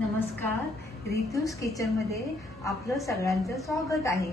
नमस्कार, रितूस किचनमध्ये आपलं सगळ्यांचं स्वागत आहे।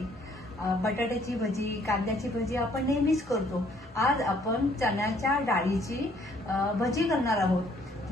बटाट्याची भजी, कांद्याची भजी आपण नेहमीच करतो। आज आपण चण्याच्या डाळीची भजी करणार आहोत।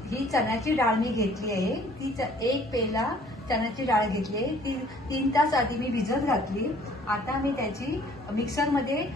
ही चण्याची डाळ मी घेतली आहे, ती एक पेला चण्याची डाळ घेतली आहे, ती 3 तास आधी मी भिजत घातली। आता मी त्याची मिक्सरमध्ये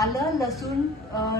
आलं लसूण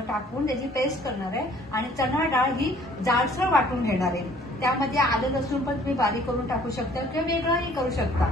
टाकून त्याची पेस्ट करणार आहे आणि चणा डाळ ही जाडसर वाटून घेणार आहे। त्यामध्ये आलं लसूण पण तुम्ही बारीक करून टाकू शकता किंवा वेगळंही करू शकता।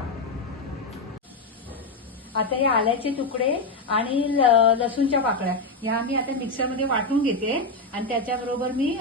आता हे आल्याचे तुकडे आणि लसूणच्या पाकळ्या ह्या मी आता मिक्सरमध्ये वाटून घेते आणि त्याच्याबरोबर मी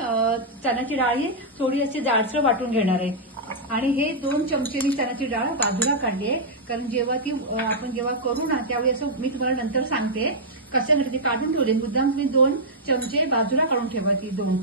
चण्याची डाळ थोडी अशी जाडसर वाटून घेणार आहे। आणि हे 2 चमचे मी चण्याची डाळ बाजूला काढली आहे, कारण जेव्हा ती आपण जेव्हा करू ना त्यावेळी असं मी तुम्हाला नंतर सांगते कशासाठी ती काढून ठेवले। मुद्दाम तुम्ही 2 चमचे बाजूला काढून ठेवा, ती 2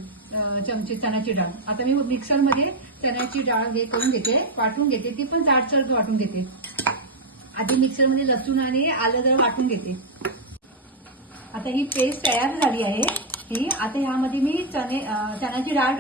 चमचे चण्याची डाळ। आता मी मिक्सरमध्ये चण्याची डाळ हे करून घेते, वाटून घेते, ती पण जाडसर वाटून घेते। आधी मिक्सरमध्ये लसूण आणि आलं जरा वाटून घेते। आता ही पेस्ट तयार झाली आहे ही। आता ह्यामध्ये मी चण्याची डाळ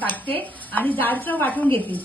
टाकते आणि जाडसर वाटून घेते।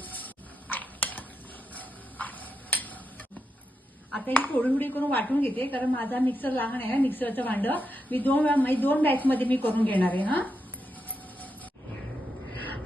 आता ही थोडी थोडी करून वाटून घेते, कारण माझा मिक्सर लहान आहे, मिक्सरचं भांड मी 2 बॅच मध्ये मी करून घेणार आहे।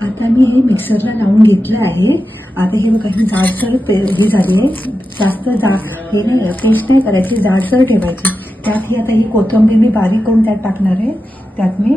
आता मी हे मिक्सरला लावून घेतलं आहे। आता हे बघा, ही जाडसर हे झाली आहे, जास्त हे नाही पेस्ट नाही करायची, जाडसर ठेवायची। त्यात ही आता ही कोथिंबीर मी बारीक करून त्यात टाकणार आहे, त्यात मी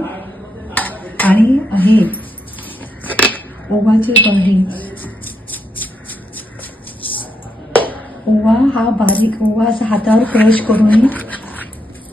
आणि हे ओवा हा बारीक ओवा असा हातावर क्रश करून मी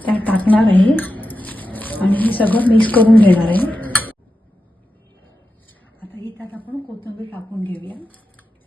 त्यात टाकणार आहे आणि हे सगळं मिक्स करून घेणार आहे। आता ही त्यात आपण कोथिंबीर टाकून घेऊया।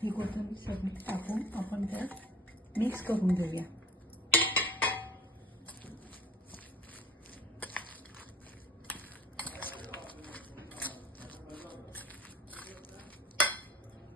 ही कोथिंबीर सगळी टाकून आपण त्यात मिक्स करून घेऊया।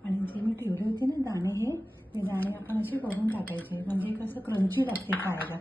आणि जे मी ठेवले होते ना दाणे, हे दाणे आपण असे करून टाकायचे, म्हणजे कसं क्रंची लागते, खायला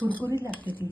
कुरकुरीत लागते ती।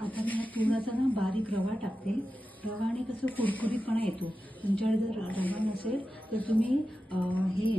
आता मी हा थोडासा ना बारीक रवा टाकते। रवाने कसं कुरकुरीतपणा येतो। तुमच्याकडे जर रवा नसेल तर तुम्ही हे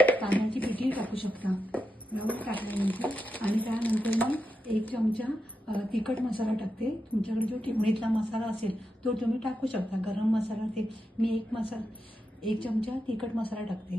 तांदळाची पिठी टाकू शकता। रवा टाकल्यानंतर आणि त्यानंतर मी 1 चमचा तिखट मसाला टाकते। तुमच्याकडे जो टिमणीतला मसाला असेल तो तुम्ही टाकू शकता, गरम मसाला ते मी 1 चमचा तिखट मसाला टाकते।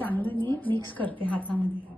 चांगलं मी मिक्स करते हातामध्ये।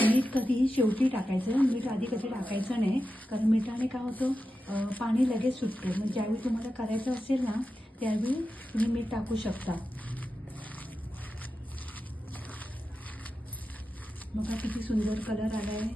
मीठ कधीही शेवटी टाकायचं, मीठ आधी कधी टाकायचं नाही, कारण मिठाने काय होतं पाणी लगेच सुटतं। म्हणजे ज्यावेळी तुम्हाला करायचं असेल ना त्यावेळी तुम्ही मीठ टाकू शकता। बघा किती सुंदर कलर आला आहे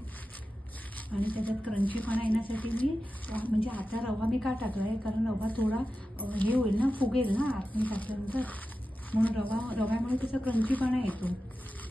आणि त्याच्यात क्रंचीपणा येण्यासाठी मी म्हणजे आता रवा मी का टाकला आहे, कारण रवा थोडा हे होईल ना, फुगेल ना आतून टाकल्यानंतर, म्हणून रव्यामुळे त्याचा क्रंचीपणा येतो।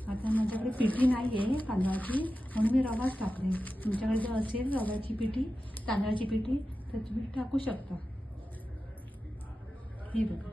आता माझ्याकडे पिठी नाही आहे तांदळाची, म्हणून मी रवाच टाकले। तुमच्याकडे जर असेल रव्याची पिठी, तांदळाची पिठी, तर तुम्ही टाकू शकता। हे बघा,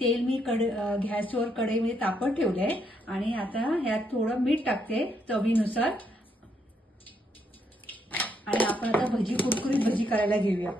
तेल मी गॅसवर कढईमध्ये तापत ठेवले आणि आता ह्यात थोडं मीठ टाकते चवीनुसार आणि आपण आता कुरकुरीत भजी करायला घेऊया।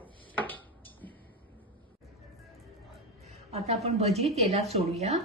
आता आपण भजी तेलात सोडूया।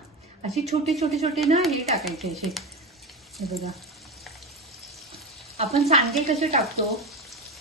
अशी छोटे ना हे टाकायचे असे। हे बघा, आपण सांडगे कसे टाकतो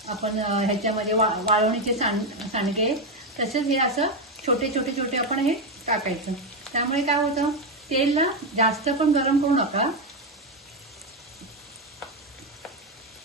आपण ह्याच्यामध्ये वाळवणीचे सांडगे, तसेच हे असं छोटे आपण हे टाकायचं। त्यामुळे काय होतं, तेल ना जास्त पण गरम करू नका,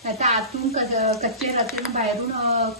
आता आतून कच्चे राहतील बाहेरून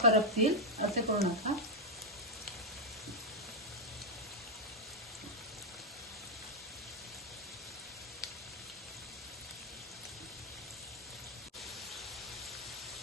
करपतील, असं करू नका।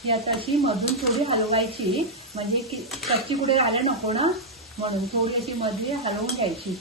ही आता अशी मधून थोडी हलवायची, म्हणजे कच्ची कुठे राहायला नको ना, म्हणून थोडी अशी मध्ये हलवून घ्यायची।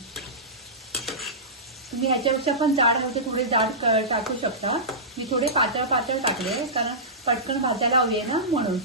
तुम्ही ह्याच्यापेक्षा पण जाड होते थोडे जाड टाकू शकता। मी थोडे पातळ टाकले, कारण पटकन भाजायला हवी आहे ना, म्हणून।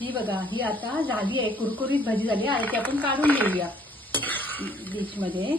ही बघा, ही आता झाली आहे, कुरकुरीत भजी झाली आहे, ती आपण काढून घेऊया। डिशमध्ये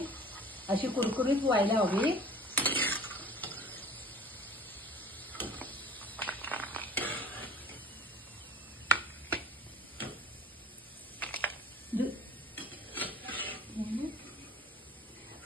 अशी कुरकुरीत व्हायला हवी.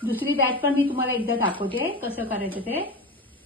दुसरी बॅच पण मी तुम्हाला एकदा दाखवते कसं करायचं ते.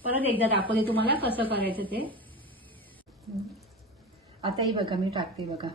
परत एकदा दाखवते तुम्हाला कसं करायचं ते. आताही बघा मी टाकते बघा.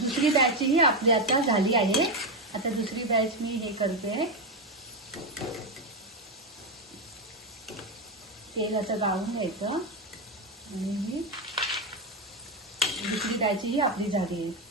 दुसरी बॅच ही आपली आता झाली आहे. आता दुसरी बॅच मी हे करते. तेल असं गाळून घ्यायचं आणि ही दुसरी बॅच ही आपली झाली आहे.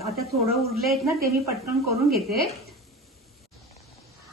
आता थोडं उरलेत ना ते मी पटकन करून घेते.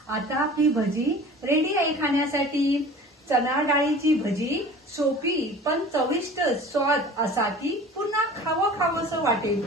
आता आपली भजी रेडी आहे खाण्यासाठी. चणा डाळीची भजी सोपी पण चविष्ट स्वाद असा की पुन्हा खावंसं वाटेल.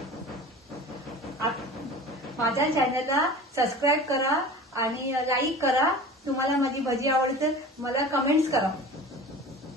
माझ्या चॅनलला सबस्क्राईब करा आणि लाईक करा. तुम्हाला माझी भजी आवडली तर मला कमेंट्स करा.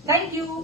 थँक्यू.